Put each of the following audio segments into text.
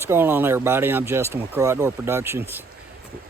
What's going on, everybody? I'm Justin with Crow Outdoor Productions.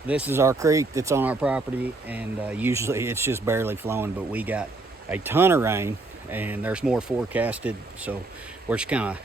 This is our creek that's on our property, and usually it's just barely flowing, but we got a ton of rain and there's more forecasted, so we're just kind of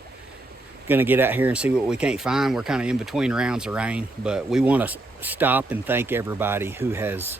gonna get out here and see what we can't find. We're kind of in between rounds of rain, but we want to stop and thank everybody who has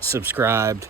subscribed,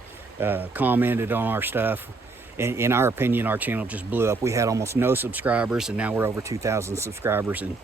commented on our stuff. In our opinion, our channel just blew up. We had almost no subscribers, and now we're over 2,000 subscribers in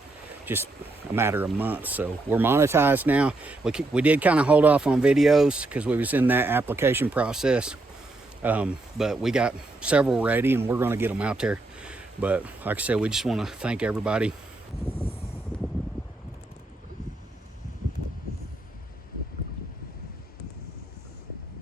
just a matter of months. So we're monetized now. We did kind of hold off on videos because we was in that application process, but we got several ready and we're going to get them out there. But like I said, we just want to thank everybody.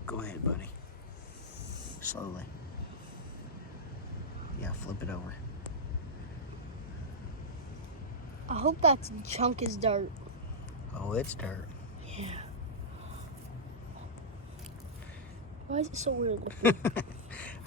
Go ahead, buddy. Slowly. Yeah, flip it over. I hope that chunk is dirt. Oh, it's dirt. Yeah. Why is it so weird looking?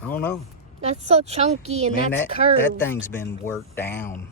I don't know. That's so chunky and Man, that's curved. that thing's been worked down.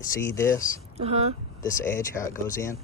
See this? Uh-huh. This edge, how it goes in?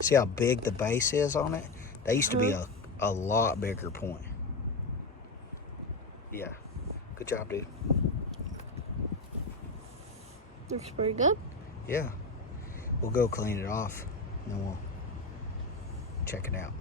See how big the base is on it? That used to be a lot bigger point. Yeah. Good job, dude. Looks pretty good. Yeah. We'll go clean it off, and then we'll check it out.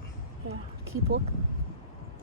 Yeah. Keep looking.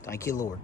Thank you, Lord.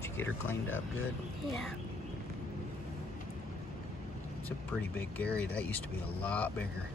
Did you get her cleaned up good? Yeah. It's a pretty big Gary. That used to be a lot bigger.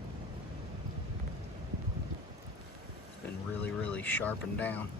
It's been really, really sharpened down.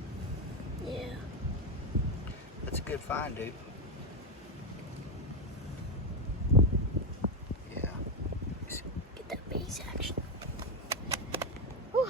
Yeah. That's a good find, dude. Yeah. Get that base action. Whew.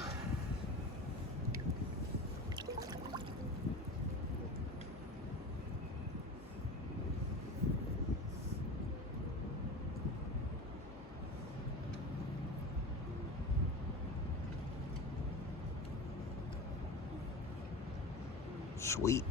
Sweet.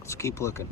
Let's keep looking.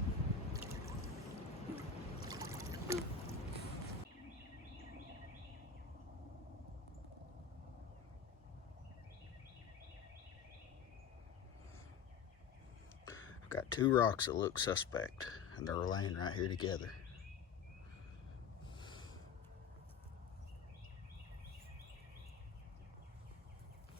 I've got two rocks that look suspect, and they're laying right here together.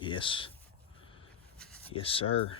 Yes. Yes, sir.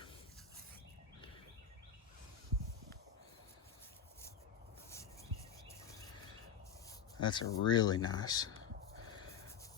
That's a really nice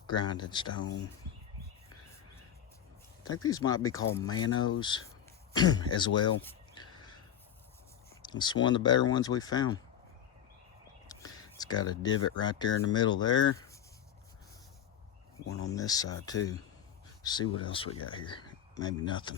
grinded stone. I think these might be called manos as well. It's one of the better ones we found. It's got a divot right there in the middle there. One on this side too. See what else we got here. Maybe nothing.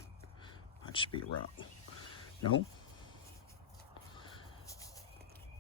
Might just be a rock. No.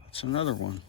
That's another one.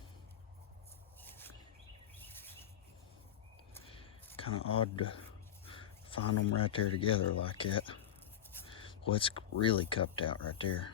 Kind of odd to find them right there together like that. Well, it's really cupped out right there.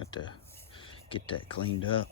Have to get that cleaned up.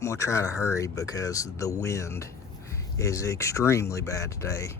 I'm gonna try to hurry because the wind is extremely bad today,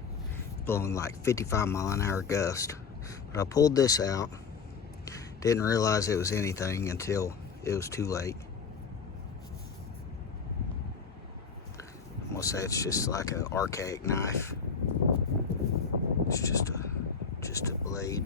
blowing like 55-mile-an-hour gust. But I pulled this out, didn't realize it was anything until it was too late. I'm gonna say it's just like an archaic knife. It's just a blade.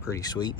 Pretty sweet.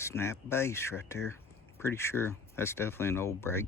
Snap base right there. Pretty sure that's definitely an old brake.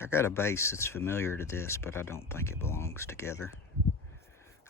I got a base that's familiar to this, but I don't think it belongs together.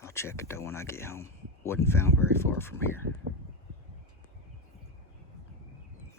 I'll check it though when I get home. Wasn't found very far from here.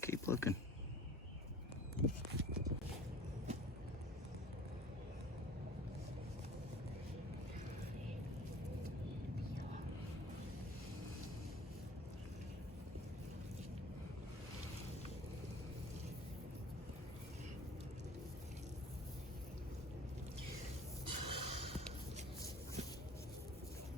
Keep looking.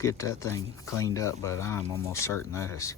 Get that thing cleaned up, but I'm almost certain that has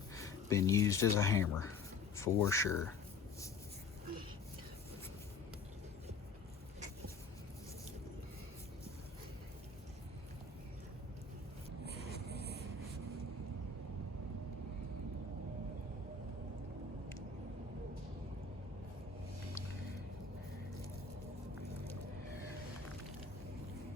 been used as a hammer for sure.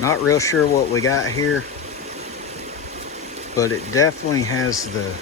Not real sure what we got here, but it definitely has a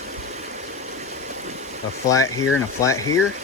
flat here and a flat here.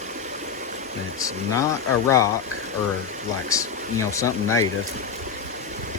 It's not a rock or like, you know, something native.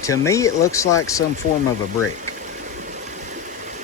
To me, it looks like some form of a brick.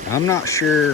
I'm not sure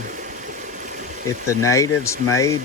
if the natives made,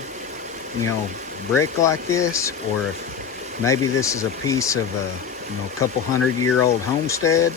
you know, brick like this, or if maybe this is a piece of a, you know, couple 100-year-old homestead.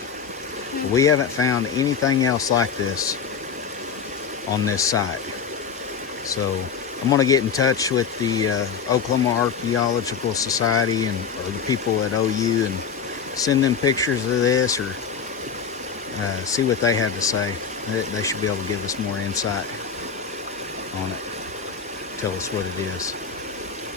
We haven't found anything else like this on this site. So I'm gonna get in touch with the Oklahoma Archaeological Society or the people at OU and send them pictures of this, or see what they have to say. They should be able to give us more insight on it. Tell us what it is.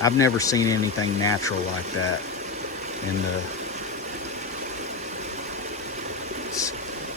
I've never seen anything natural like that in the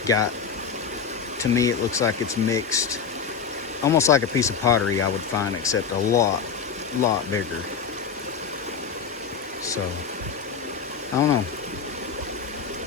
got, to me it looks like it's mixed, almost like a piece of pottery I would find, except a lot bigger. So I don't know,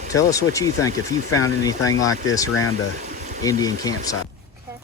tell us what you think if you found anything like this around a Indian campsite. Okay.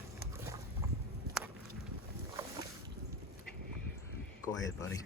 Go ahead, buddy.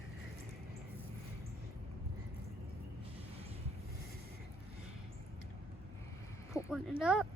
Pulling it up.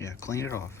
Yeah, clean it off.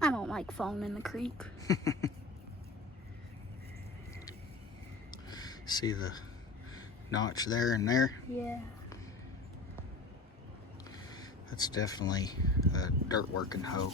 I don't like falling in the creek. See the notch there and there? Yeah. That's definitely a dirt working hoe.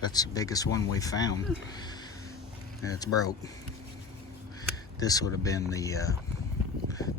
That's the biggest one we found. And it's broke. This would have been the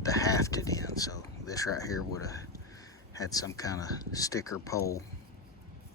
hafted end, so this right here would have had some kind of sticker pole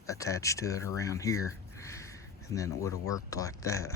attached to it around here, and then it would have worked like that.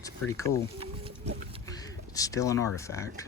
It's pretty cool. It's still an artifact.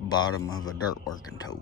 Bottom of a dirt working tool.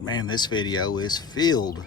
Man, this video is filled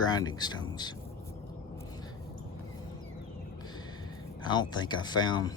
grinding stones. I don't think I found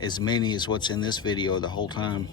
as many as what's in this video the whole time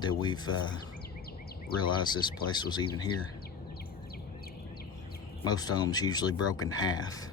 that we've realized this place was even here. Most of them's usually broken in half.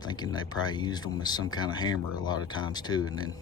Thinking they probably used them as some kind of hammer a lot of times too, and then,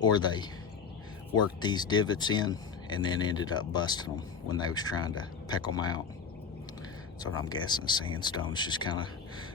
or they worked these divots in and then ended up busting them when they was trying to peck them out. That's what I'm guessing. Sandstone's just kind of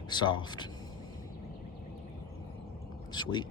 soft. Sweet.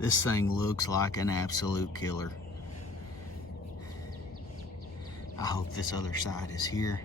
This thing looks like an absolute killer. I hope this other side is here.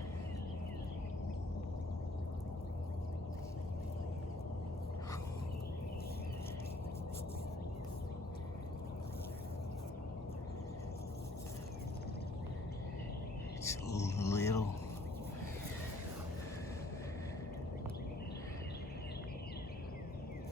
It's little.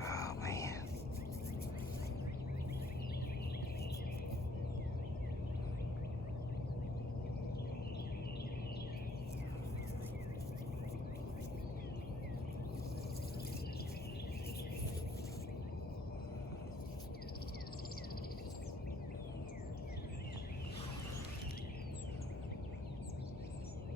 Oh man.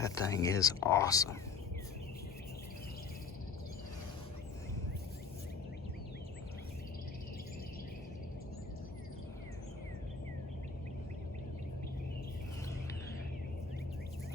That thing is awesome.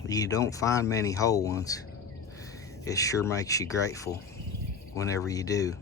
You don't find many whole ones. It sure makes you grateful whenever you do.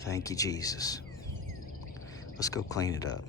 Thank you, Jesus. Let's go clean it up.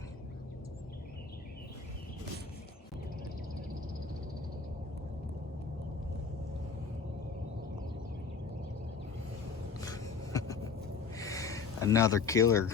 Another killer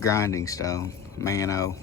grinding stone, Mano.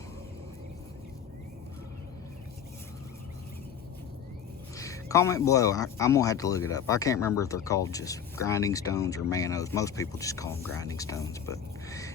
Comment below. I'm gonna have to look it up. I can't remember if they're called just grinding stones or Manos. Most people just call them grinding stones, but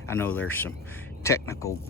I know there's some technical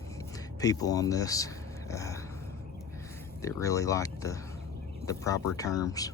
people on this that really like the proper terms.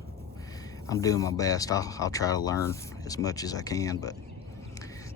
I'm doing my best. I'll try to learn as much as I can, but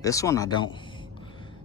this one I don't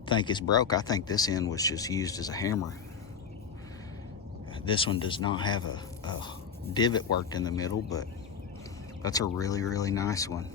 think is broke. I think this end was just used as a hammer. This one does not have a divot worked in the middle, but that's a really, really nice one.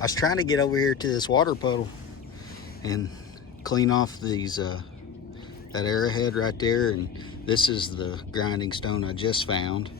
I was trying to get over here to this water puddle and clean off these that arrowhead right there, and this is the grinding stone I just found,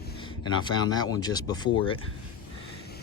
and I found that one just before it,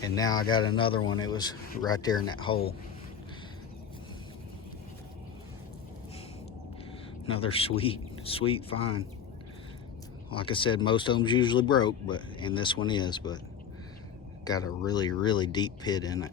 and now I got another one. It was right there in that hole. Another sweet find. Like I said, most of them's usually broke, and this one is, but got a really deep pit in it.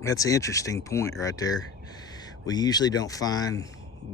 That's an interesting point right there. We usually don't find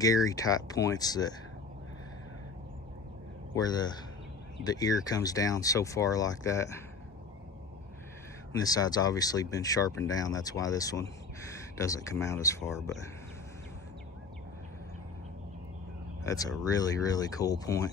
Gary type points where the ear comes down so far like that. And this side's obviously been sharpened down. That's why this one doesn't come out as far, but that's a really cool point.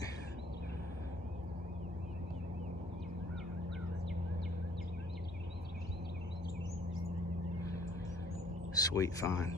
Sweet find.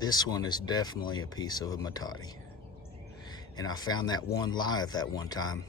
This one is definitely a piece of a matati. And I found that one live that one time,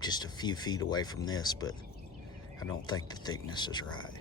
just a few feet away from this, but I don't think the thickness is right.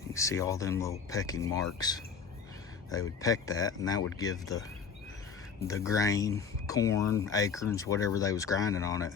You can see all them little pecking marks. They would peck that, and that would give the grain, corn, acorns, whatever they was grinding on it,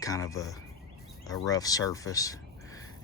kind of a rough surface.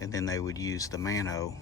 And then they would use the mano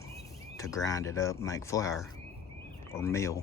to grind it up and make flour or meal.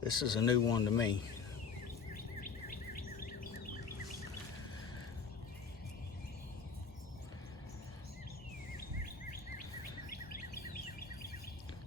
This is a new one to me.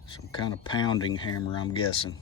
Some kind of pounding hammer, I'm guessing.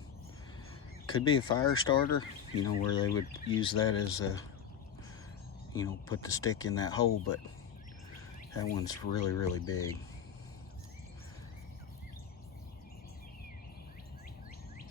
Could be a fire starter, you know, where they would use that as a, you know, put the stick in that hole, but that one's really, really big.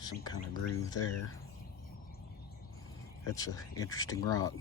Some kind of groove there. That's an interesting rock.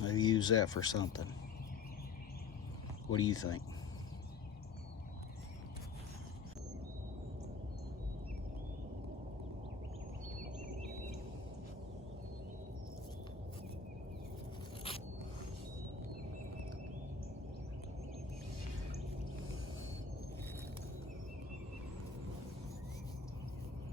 They use that for something. What do you think?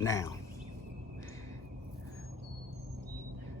Now,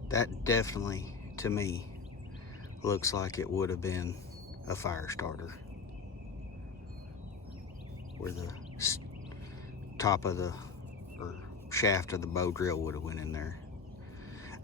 that definitely, to me, looks like it would have been a fire starter, where the top of the, or shaft of the bow drill would have went in there.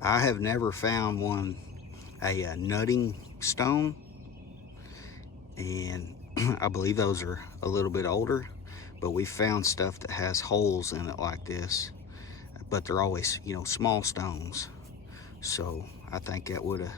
I have never found one, a nutting stone, and I believe those are a little bit older, but we found stuff that has holes in it like this, but they're always, you know, small stones. So I think that would have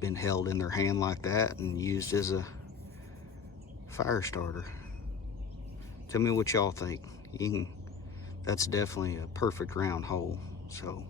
been held in their hand like that and used as a fire starter. Tell me what y'all think. That's definitely a perfect round hole. So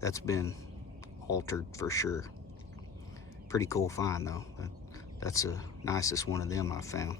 that's been altered for sure. Pretty cool find though. That's the nicest one of them I found.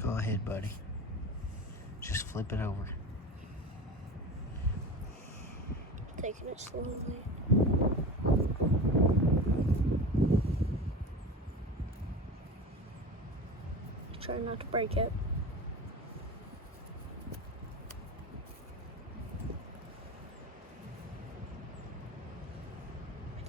Go ahead, buddy. Just flip it over. Taking it slowly. Trying not to break it.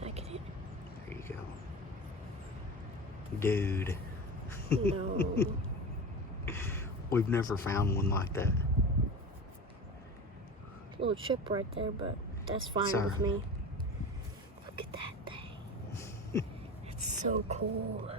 Did I get it? There you go. Dude. No. We've never found one like that. Little chip right there, but that's fine Sorry. with me. Look at that thing. It's so cool.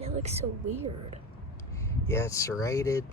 It looks so weird. Yeah, it's serrated.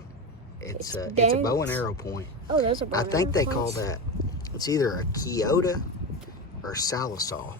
It's a bow and arrow point. Oh, there's a bow I and think arrow they call point. that, it's either a Kyoto or Salisaw,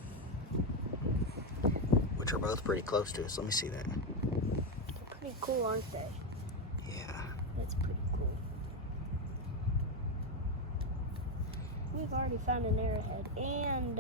which are both pretty close to us. Let me see that. They're pretty cool, aren't they? Yeah. That's pretty cool. We've already found an arrowhead and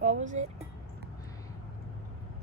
what was it?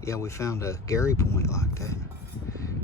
Yeah, we found a Gary point like that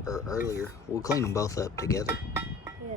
earlier. We'll clean them both up together. Yeah.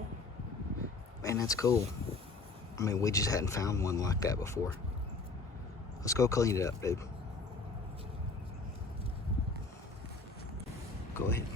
Man, that's cool. I mean, we just hadn't found one like that before. Let's go clean it up, dude. Go ahead.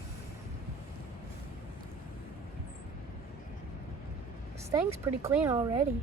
This thing's pretty clean already,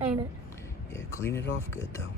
ain't it? Yeah, clean it off good though.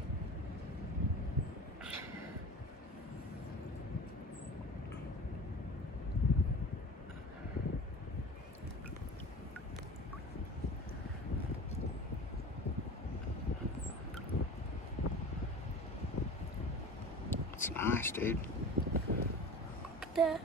That's nice, dude. Look at that.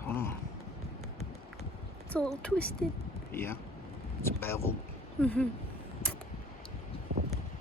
Hold on. It's a little twisted. Yeah, it's beveled. Mm-hmm.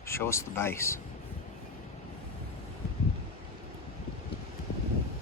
Show us the base.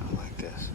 I like this.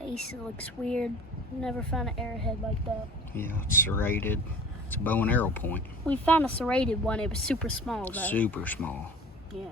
Base looks weird. Never found an arrowhead like that. Yeah, it's serrated. It's a bow and arrow point. We found a serrated one. It was super small though. Super small. Yeah.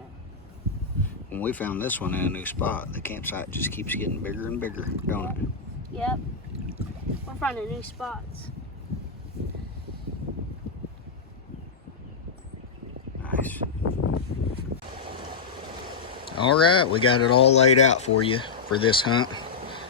When we found this one in a new spot, the campsite just keeps getting bigger and bigger, don't it? Yep. We're finding new spots. Nice. All right, we got it all laid out for you for this hunt.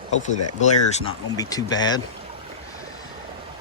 Hopefully that glare is not going to be too bad.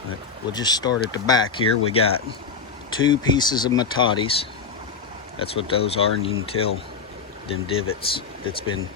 But we'll just start at the back here. We got 2 pieces of matates. That's what those are, and you can tell them divots that's been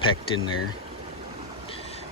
pecked in there.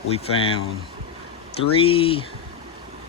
We found 3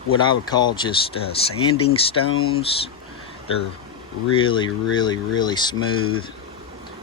what I would call just sanding stones. They're really, really, really smooth.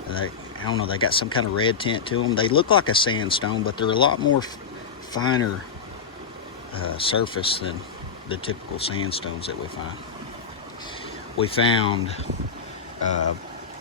I don't know, they got some kind of red tint to them. They look like a sandstone, but they're a lot more finer surface than the typical sandstones that we find. We found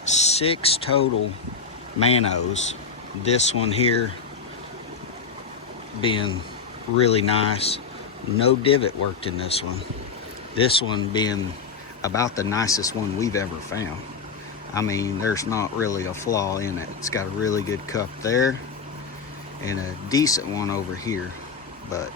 6 total manos. This one here being really nice. No divot worked in this one. This one being about the nicest one we've ever found. I mean, there's not really a flaw in it. It's got a really good cup there and a decent one over here, but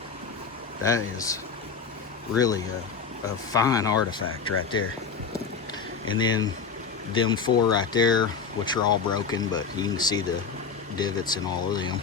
that is really a fine artifact right there. And then them 4 right there, which are all broken, but you can see the divots in all of them.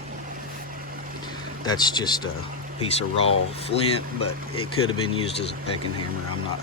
That's just a piece of raw flint, but it could have been used as a pecking hammer. I'm not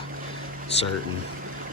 certain.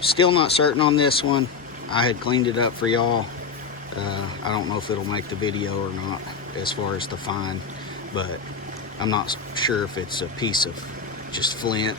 Still not certain on this one. I had cleaned it up for y'all. I don't know if it'll make the video or not as far as the find, but I'm not sure if it's a piece of just flint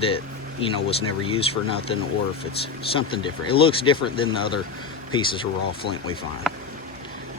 that, you know, was never used for nothing, or if it's something different. It looks different than the other pieces of raw flint we find.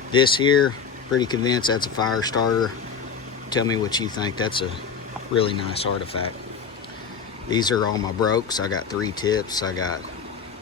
This here, pretty convinced that's a fire starter. Tell me what you think. That's a really nice artifact. These are all my brokes. I got 3 tips. I got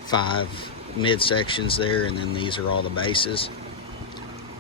5 midsections there, and then these are all the bases.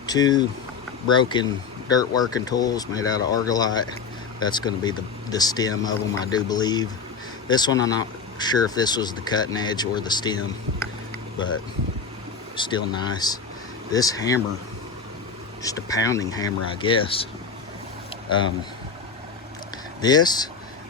2 broken dirt working tools made out of argillite. That's going to be the stem of them, I do believe. This one, I'm not sure if this was the cutting edge or the stem, but still nice. This hammer, just a pounding hammer, I guess. I'm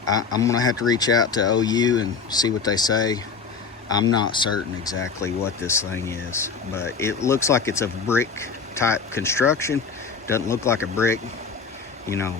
gonna have to reach out to OU and see what they say. I'm not certain exactly what this thing is, but it looks like it's a brick type construction. Doesn't look like a brick. You know,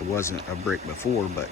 it wasn't a brick before, but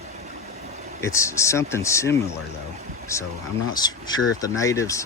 it's something similar though. So I'm not sure if the natives,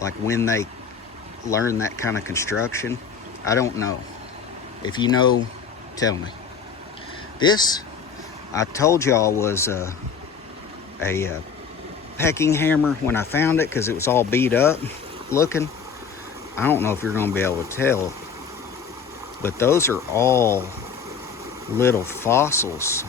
like when they learn that kind of construction, I don't know. If you know, tell me. This, I told y'all, was a pecking hammer when I found it, because it was all beat up looking. I don't know if you're going to be able to tell, but those are all little fossils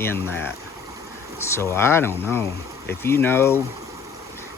in that. So I don't know. If you know,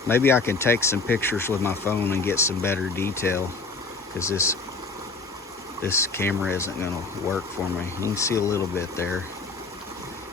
maybe I can take some pictures with my phone and get some better detail, because this camera isn't going to work for me. You can see a little bit there,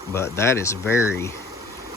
but that is very,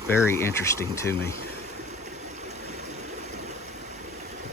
very interesting to me.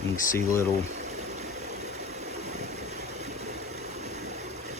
You can see little,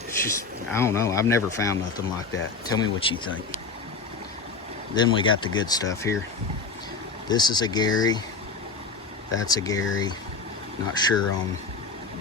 it's just, I don't know, I've never found nothing like that. Tell me what you think. Then we got the good stuff here. This is a Gary, that's a Gary. Not sure on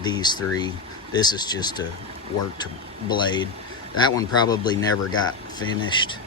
these 3. This is just a worked blade. That one probably never got finished.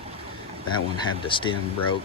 That one had the stem broke.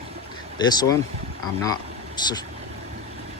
This one, I'm not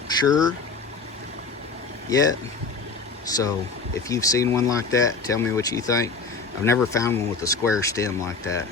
sure yet. So if you've seen one like that, tell me what you think. I've never found one with a square stem like that.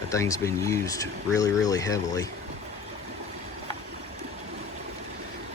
That thing's been used really, really heavily.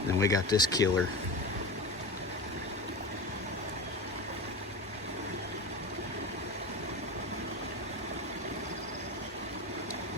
Then we got this killer.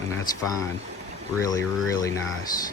And that's fine. Really, really nice.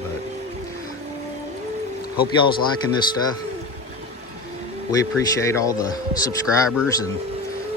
But hope y'all's liking this stuff. We appreciate all the subscribers, and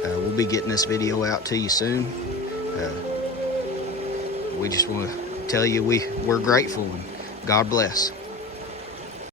we'll be getting this video out to you soon. We just want to tell you we're grateful, and God bless.